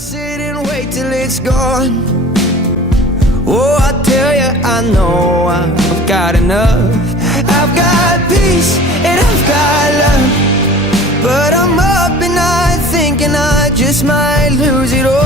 sit and wait till it's gone. Oh, I tell you, I know I've got enough. I've got peace and I've got love, but I'm up at night thinking I just might lose it all.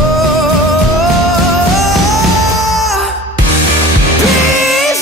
Please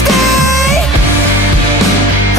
stay.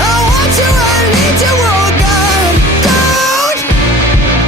I want you, I need you, oh God. Don't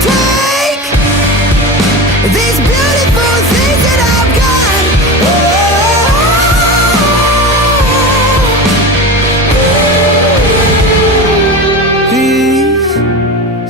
take these beautiful things that I've got. Please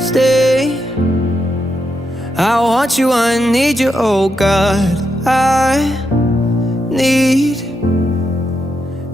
stay. I want you, I need you, oh God. I need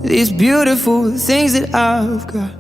these beautiful things that I've got.